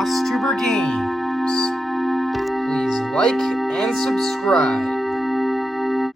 RossTuber Games. Please like and subscribe.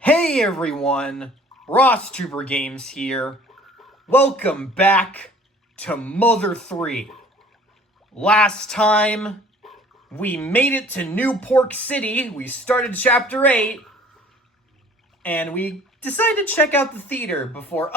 Hey everyone, RossTuber Games here. Welcome back to Mother 3. Last time, we made it to New Pork City. We started Chapter 8, and we decided to check out the theater before,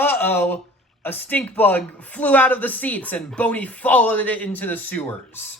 a stink bug flew out of the seats and Boney followed it into the sewers.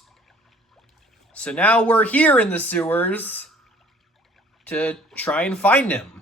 So now we're here in the sewers to try and find him.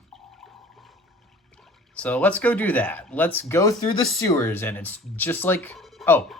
So let's go do that. Let's go through the sewers, and it's just like... Oh.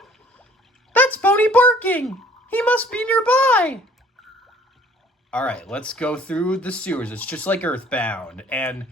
That's Boney barking! He must be nearby! Alright, let's go through the sewers. It's just like Earthbound. And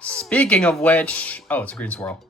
speaking of which... Oh, it's a green swirl.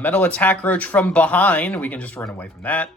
Metal attack roach from behind. We can just run away from that.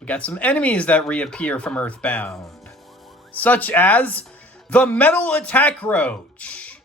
We got some enemies that reappear from Earthbound. Such as the metal attack roach.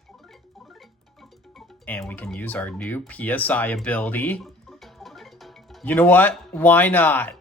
And we can use our new PSI ability. You know what? Why not?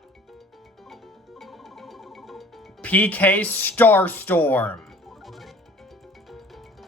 PK Starstorm.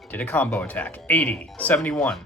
Did a combo attack. 80, 71.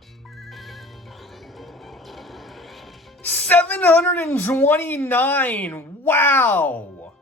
729! Wow!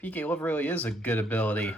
PK Love really is a good ability.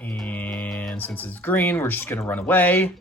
And since it's green, we're just gonna run away.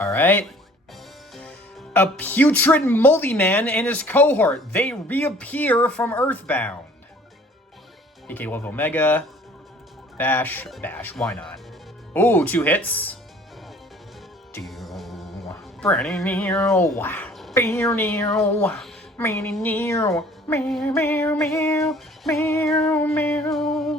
Alright. A putrid moldy man and his cohort. They reappear from Earthbound. PK Love Omega. Bash. Bash. Why not? Oh, 2 hits.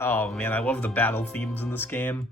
Oh man, I love the battle themes in this game.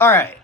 Alright.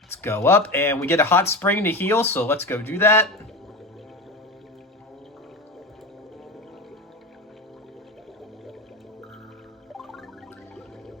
Let's go up, and we get a hot spring to heal, so let's go do that.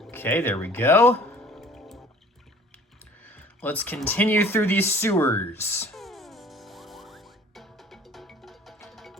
Okay, there we go. Let's continue through these sewers.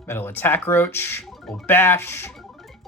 Metal attack roach. We'll bash.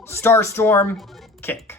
Starstorm. Kick.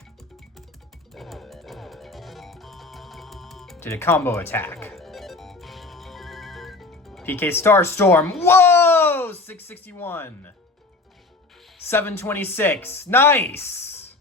Did a combo attack. PK Starstorm. Whoa! 661. 726. Nice!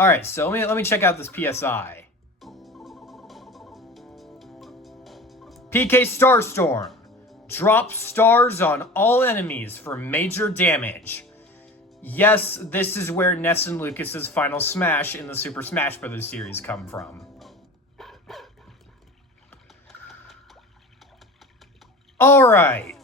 Alright, so let me check out this PSI. PK Starstorm. Drop stars on all enemies for major damage. Yes, this is where Ness and Lucas's final smash in the Super Smash Bros. Series come from. Alright.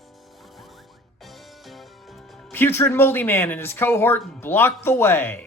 Putrid Moldy Man and his cohort block the way.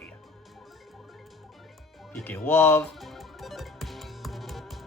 PK Love.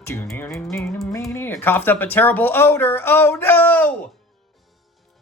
It coughed up a terrible odor. Oh no!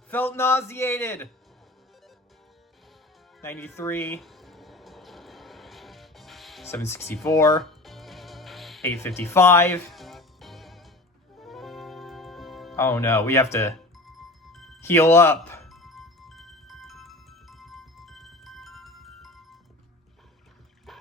Felt nauseated. 93. 764. 855. Oh no, we have to heal up.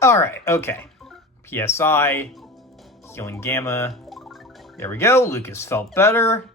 Alright, okay. PSI. Healing Gamma. There we go. Lucas felt better.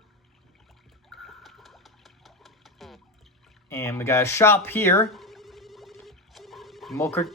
And we got a shop here.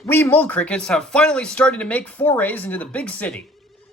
We mole crickets have finally started to make forays into the big city.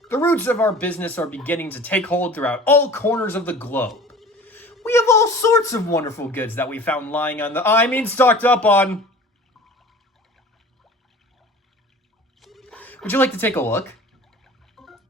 The roots of our business are beginning to take hold throughout all corners of the globe. We have all sorts of wonderful goods that we found lying on stocked up on. Would you like to take a look?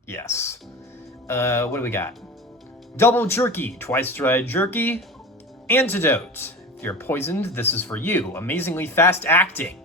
Yes. What do we got? Double jerky, twice dried jerky. Antidote. If you're poisoned, this is for you. Amazingly fast acting.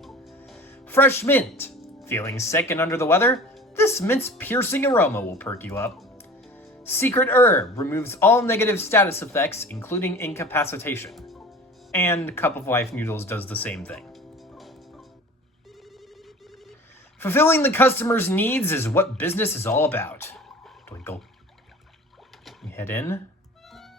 Fresh mint. Feeling sick and under the weather? This mint's piercing aroma will perk you up. Secret herb removes all negative status effects, including incapacitation. And Cup of Life Noodles does the same thing. Fulfilling the customer's needs is what business is all about. Twinkle. We head in.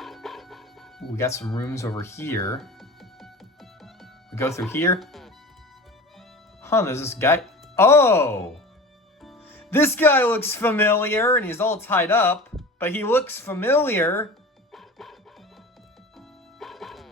Ooh, we got some rooms over here. We go through here. Huh, there's this guy. Oh! This guy looks familiar, and he's all tied up, but he looks familiar.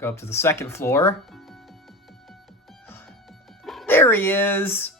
Go up to the second floor. There he is!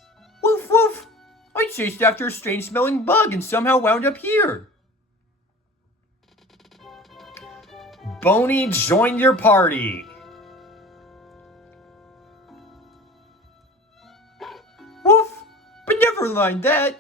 Woof woof! I chased after a strange-smelling bug and somehow wound up here. Boney joined your party. Woof! But never mind that.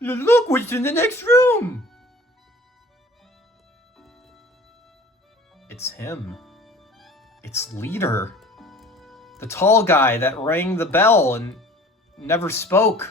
Look what's in the next room. It's him. It's Leader. The tall guy that rang the bell and never spoke.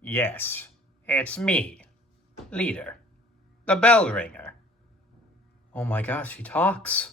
Yes, it's me, Leader, the bell ringer. Oh my gosh, he talks.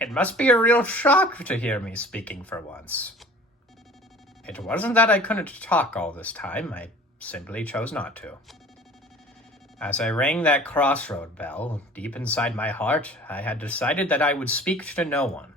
It must be a real shock to hear me speaking for once. It wasn't that I couldn't talk all this time, I simply chose not to. As I rang that crossroad bell, deep inside my heart, I had decided that I would speak to no one.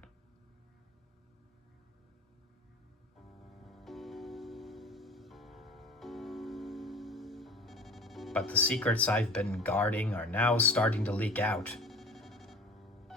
But the secrets I've been guarding are now starting to leak out.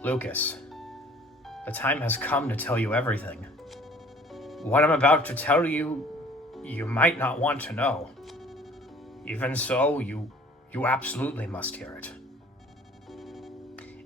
Lucas, the time has come to tell you everything. What I'm about to tell you, you might not want to know. Even so, you absolutely must hear it.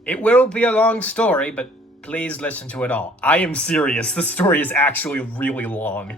It will be a long story, but please listen to it all. I am serious. The story is actually really long.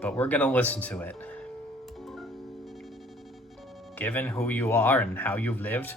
But we're gonna listen to it. Given who you are and how you've lived,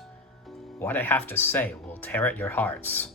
what I have to say will tear at your hearts.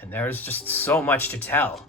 And there is just so much to tell.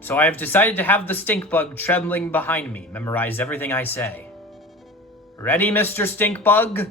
So I have decided to have the stink bug trembling behind me memorize everything I say. Ready, Mr. Stink Bug?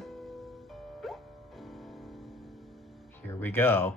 Here we go.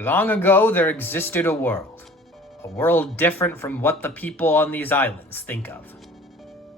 Long ago, there existed a world different from what the people on these islands think of.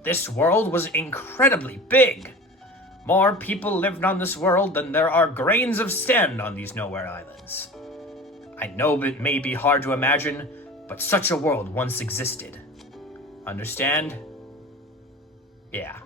This world was incredibly big. More people lived on this world than there are grains of sand on these nowhere islands. I know it may be hard to imagine, but such a world once existed. Understand? Yeah.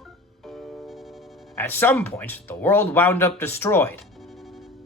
At some point, the world wound up destroyed.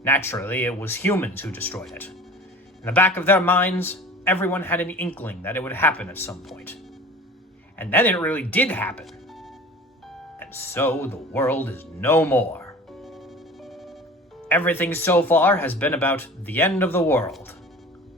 Naturally, it was humans who destroyed it. In the back of their minds, everyone had an inkling that it would happen at some point. And then it really did happen. And so the world is no more. Everything so far has been about the end of the world.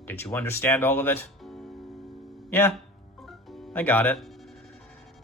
Did you understand all of it? Yeah, I got it.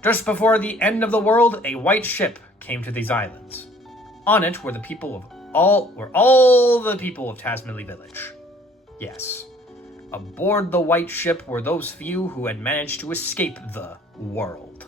Just before the end of the world, a white ship came to these islands. On it were all the people of Tasmily Village. Yes. Aboard the white ship were those few who had managed to escape the world.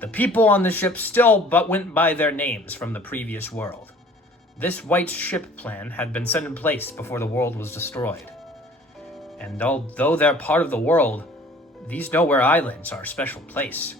The people on the ship still but went by their names from the previous world. This white ship plan had been set in place before the world was destroyed. And although they're part of the world, these nowhere islands are a special place.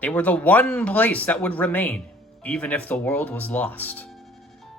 They were the one place that would remain, even if the world was lost.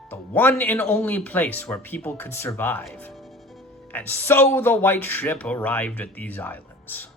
The one and only place where people could survive. And so the white ship arrived at these islands.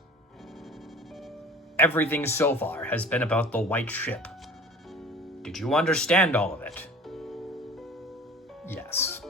Everything so far has been about the white ship. Did you understand all of it? Yes.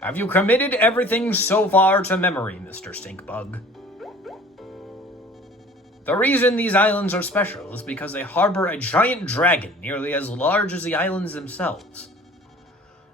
Have you committed everything so far to memory, Mr. Stinkbug? The reason these islands are special is because they harbor a giant dragon nearly as large as the islands themselves.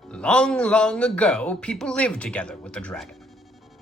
Long, long ago, people lived together with the dragon.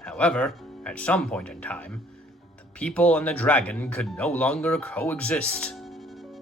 However, at some point in time, the people and the dragon could no longer coexist.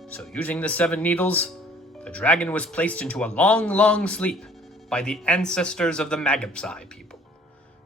So using the 7 needles, the dragon was placed into a long, long sleep by the ancestors of the Magapsai people,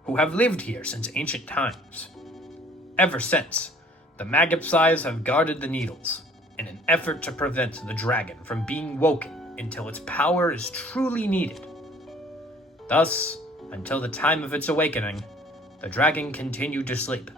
who have lived here since ancient times. Ever since, the Magpsies have guarded the Needles in an effort to prevent the dragon from being woken until its power is truly needed. Thus, until the time of its awakening, the dragon continued to sleep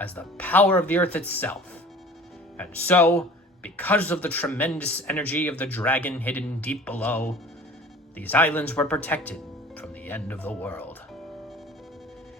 as the power of the earth itself. And so, because of the tremendous energy of the dragon hidden deep below, these islands were protected from the end of the world.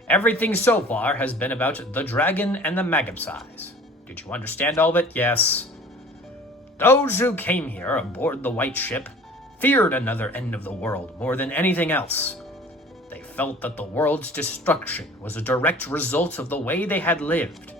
Everything so far has been about the dragon and the Magpsies. Did you understand all of it? Yes. Those who came here aboard the white ship feared another end of the world more than anything else. They felt that the world's destruction was a direct result of the way they had lived.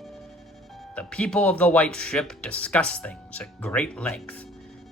The people of the white ship discussed things at great length.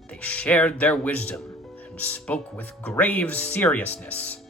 They shared their wisdom and spoke with grave seriousness.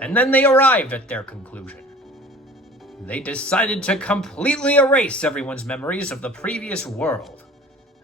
And then they arrived at their conclusion. They decided to completely erase everyone's memories of the previous world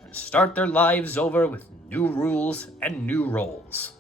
and start their lives over with new rules and new roles.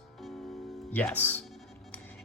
Yes.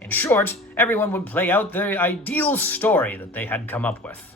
In short, everyone would play out the ideal story that they had come up with.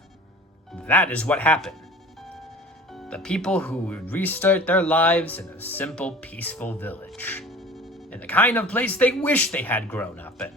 That is what happened. The people who would restart their lives in a simple, peaceful village, in the kind of place they wish they had grown up in.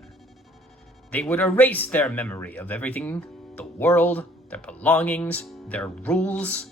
They would erase their memory of everything, the world, their belongings, their rules,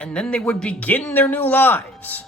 and then they would begin their new lives.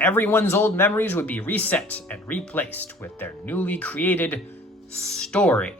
Everyone's old memories would be reset and replaced with their newly created story.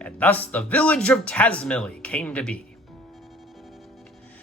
And thus the village of Tazmily came to be.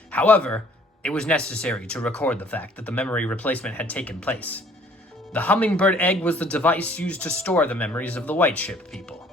However, it was necessary to record the fact that the memory replacement had taken place. The hummingbird egg was the device used to store the memories of the White Ship people.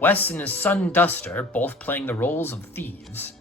Wes and his son Duster, both playing the roles of thieves,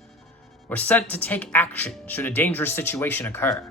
were set to take action should a dangerous situation occur.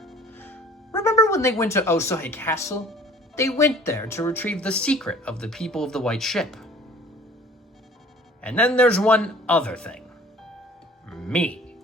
Remember when they went to Osohe Castle? They went there to retrieve the secret of the people of the White Ship. And then there's one other thing. Me.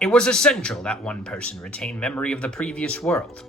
It was essential that one person retain memory of the previous world,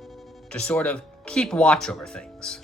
to sort of keep watch over things.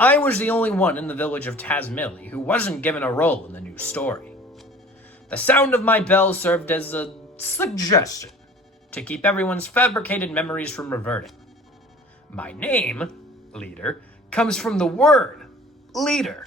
I was the only one in the village of Tazmily who wasn't given a role in the new story. The sound of my bell served as a suggestion to keep everyone's fabricated memories from reverting. My name, Leader, comes from the word leader.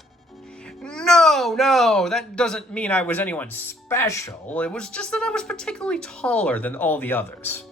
No, that doesn't mean I was anyone special. It was just that I was particularly taller than all the others.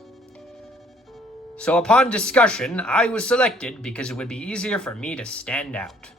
So upon discussion, I was selected because it would be easier for me to stand out.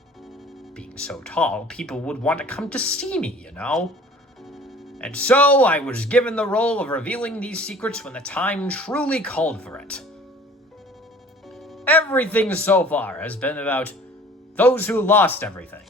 Being so tall, people would want to come to see me, you know? And so I was given the role of revealing these secrets when the time truly called for it. Everything so far has been about those who lost everything.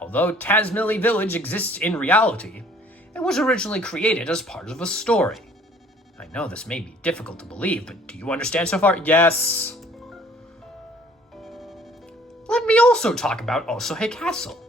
Although Tazmily Village exists in reality, it was originally created as part of a story. I know this may be difficult to believe, but do you understand so far? Yes. Let me also talk about Osohe Castle.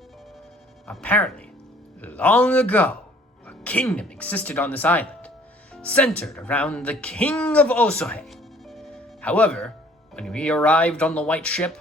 Apparently, long ago, a kingdom existed on this island, centered around the King of Osohe. However, when we arrived on the White Ship,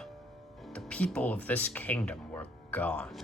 the people of this kingdom were gone.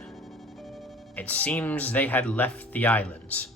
It seems they had left the islands,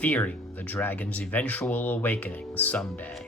fearing the dragon's eventual awakening someday.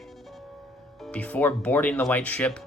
Before boarding the White Ship,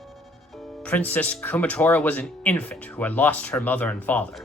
Princess Kumatora was an infant who had lost her mother and father.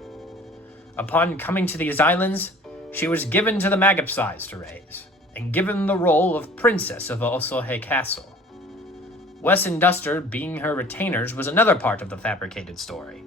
Upon coming to these islands, she was given to the Magpsies to raise, and given the role of Princess of Osohe Castle. Wes and Duster, being her retainers, was another part of the fabricated story.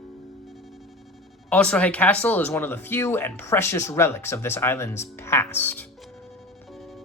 Osohe Castle is one of the few and precious relics of this island's past.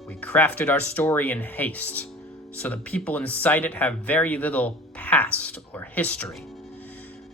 We crafted our story in haste, so the people inside it have very little past or history.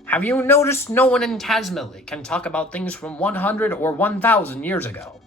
Have you noticed no one in Tazmily can talk about things from 100 or 1,000 years ago?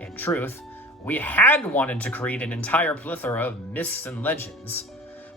In truth, we had wanted to create an entire plethora of myths and legends,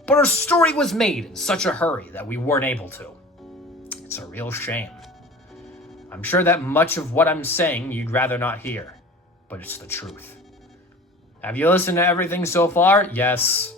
but our story was made in such a hurry that we weren't able to. It's a real shame. I'm sure that much of what I'm saying you'd rather not hear, but it's the truth. Have you listened to everything so far? Yes.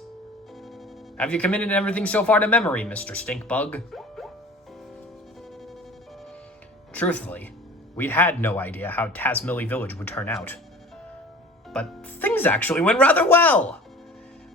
Have you committed everything so far to memory, Mr. Stinkbug? Truthfully, we had no idea how Tasmilly Village would turn out. But things actually went rather well.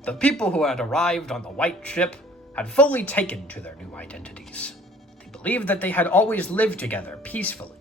The people who had arrived on the white ship had fully taken to their new identities. They believed that they had always lived together peacefully.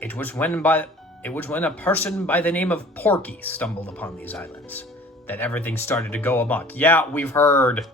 It was when a person by the name of Porky stumbled upon these islands that everything started to go amok. Yeah, we've heard.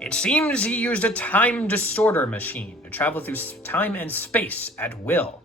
It seems he used a time distorter machine to travel through time and space at will.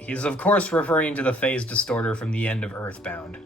He's of course referring to the phase distorter from the end of Earthbound.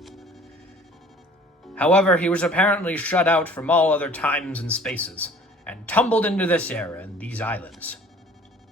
However, he was apparently shut out from all other times and spaces, and tumbled into this era and these islands.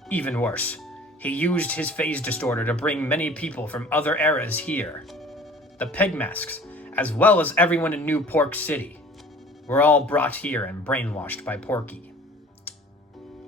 Even worse, he used his phase distorter to bring many people from other eras here. The Pigmasks, as well as everyone in New Pork City, were all brought here and brainwashed by Porky.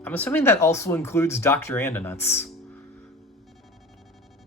I'm assuming that also includes Dr. Andonuts.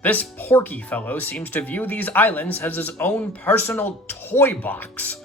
This Porky fellow seems to view these islands as his own personal toy box,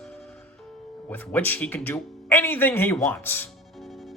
with which he can do anything he wants.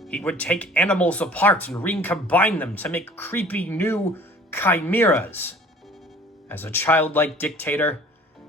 He would take animals apart and recombine them to make creepy new chimeras. As a childlike dictator,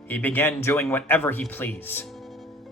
he began doing whatever he pleased,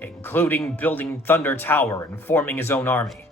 including building Thunder Tower and forming his own army.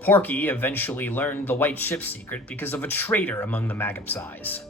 Porky eventually learned the white ship secret because of a traitor among the Magapsies.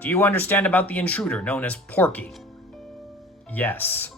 Do you understand about the intruder known as Porky? Yes.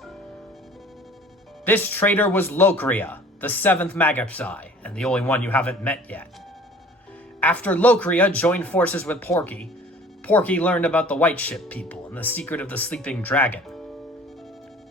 This traitor was Locria, the 7th Magapsi, and the only one you haven't met yet. After Locria joined forces with Porky, Porky learned about the white ship people and the secret of the sleeping dragon.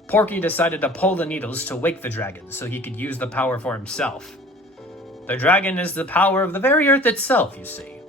Porky decided to pull the needles to wake the dragon so he could use the power for himself. The dragon is the power of the very earth itself, you see.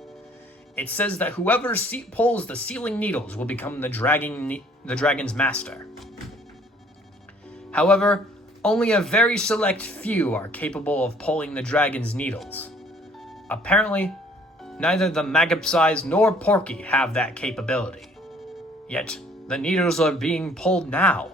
It says that whoever pulls the sealing needles will become the dragon's master. However, only a very select few are capable of pulling the dragon's needles. Apparently, neither the Magapsies nor Porky have that capability. Yet, the needles are being pulled now.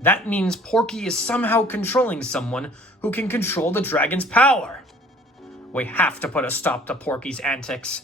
That means Porky is somehow controlling someone who can control the dragon's power. We have to put a stop to Porky's antics.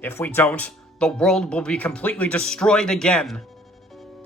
If we don't, the world will be completely destroyed again,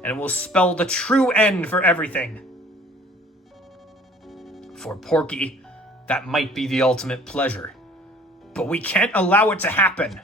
and it will spell the true end for everything. For Porky, that might be the ultimate pleasure, but we can't allow it to happen.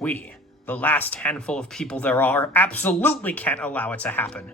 We, the last handful of people there are, absolutely can't allow it to happen.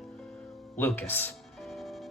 Lucas,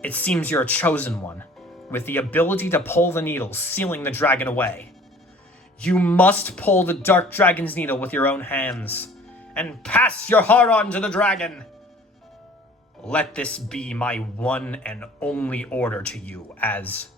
it seems you're a chosen one, with the ability to pull the needles, sealing the dragon away. You must pull the dark dragon's needle with your own hands, and pass your heart on to the dragon. Let this be my one and only order to you as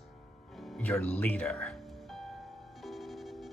your leader.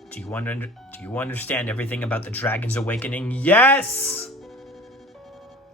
Do you understand everything about the dragon's awakening? Yes!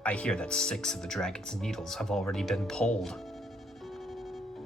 I hear that 6 of the dragon's needles have already been pulled.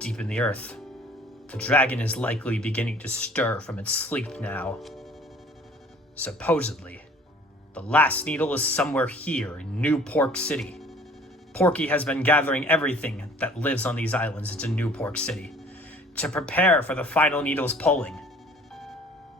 Deep in the earth, the dragon is likely beginning to stir from its sleep now. Supposedly, the last needle is somewhere here in New Pork City. Porky has been gathering everything that lives on these islands into New Pork City to prepare for the final needle's pulling.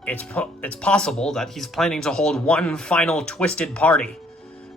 It's possible that he's planning to hold one final twisted party,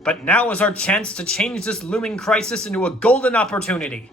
but now is our chance to change this looming crisis into a golden opportunity.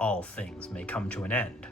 All things may come to an end,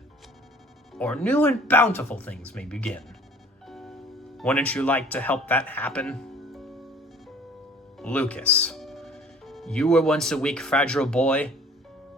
or new and bountiful things may begin. Wouldn't you like to help that happen? Lucas, you were once a weak, fragile boy,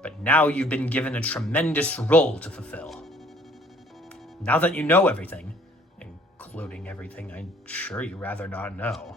but now you've been given a tremendous role to fulfill. Now that you know everything, including everything I'm sure you'd rather not know,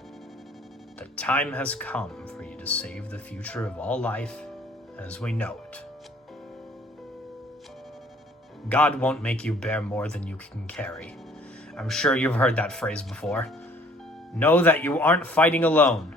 the time has come for you to save the future of all life as we know it. God won't make you bear more than you can carry. I'm sure you've heard that phrase before. Know that you aren't fighting alone.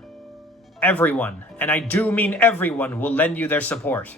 Everyone, and I do mean everyone, will lend you their support.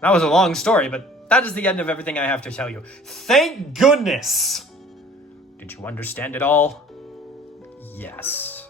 That was a long story, but that is the end of everything I have to tell you. Thank goodness! Did you understand it all? Yes.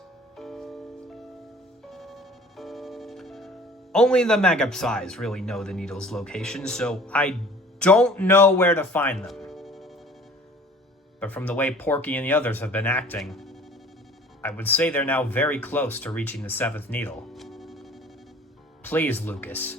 Only the Magapsies really know the needle's location, so I don't know where to find them. but from the way Porky and the others have been acting, I would say they're now very close to reaching the 7th needle. Please, Lucas,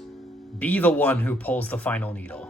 be the one who pulls the final needle.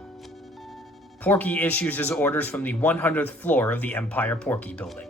Porky issues his orders from the 100th floor of the Empire Porky building.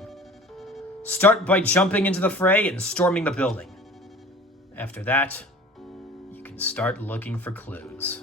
Start by jumping into the fray and storming the building. After that, you can start looking for clues.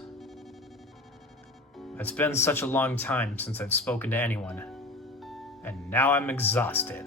It's been such a long time since I've spoken to anyone, and now I'm exhausted.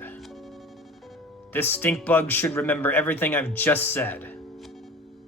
This stink bug should remember everything I've just said.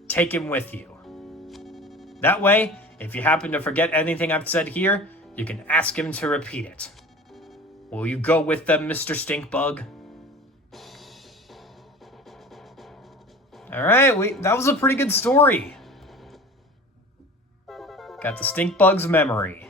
Take him with you. That way, if you happen to forget anything I've said here, you can ask him to repeat it. Will you go with them, Mr. Stinkbug? Alright, that was a pretty good story. Got the Stinkbug's memory.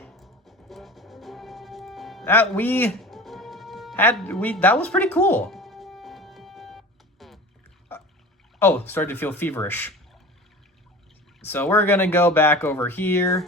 That was pretty cool. Oh, started to feel feverish. So we're gonna go back over here.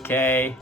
Okay.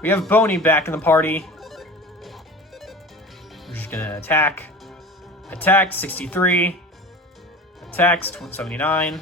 We have Boney back in the party. We're just gonna attack. Attack, 63. Attacks, 79.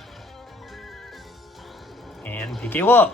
And PK Love.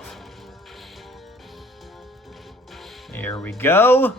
Here we go.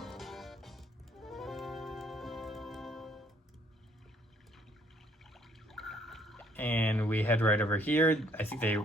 And we head right over here. I think they...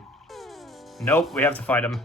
Nope, we have to fight them.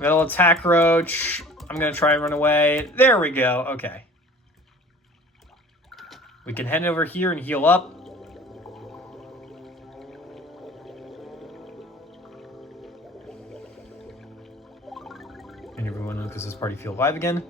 Metal attack roach. I'm gonna try and run away. There we go. Okay. We can head over here and heal up. And everyone in Lucas's party feel alive again.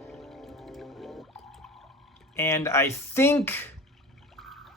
And I think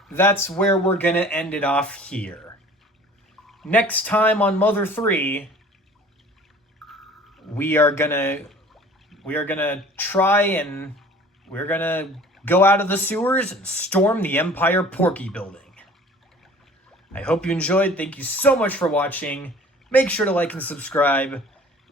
that's where we're gonna end it off here. Next time on Mother 3, we're gonna go out of the sewers and storm the Empire Porky building. I hope you enjoyed. Thank you so much for watching. Make sure to like and subscribe.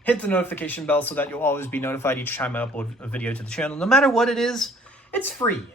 Hit the notification bell so that you'll always be notified each time I upload a video to the channel. No matter what it is, it's free.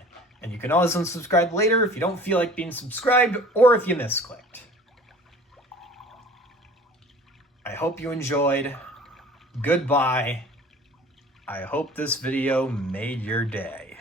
And you can always unsubscribe later if you don't feel like being subscribed or if you misclicked. I hope you enjoyed. Goodbye. I hope this video made your day.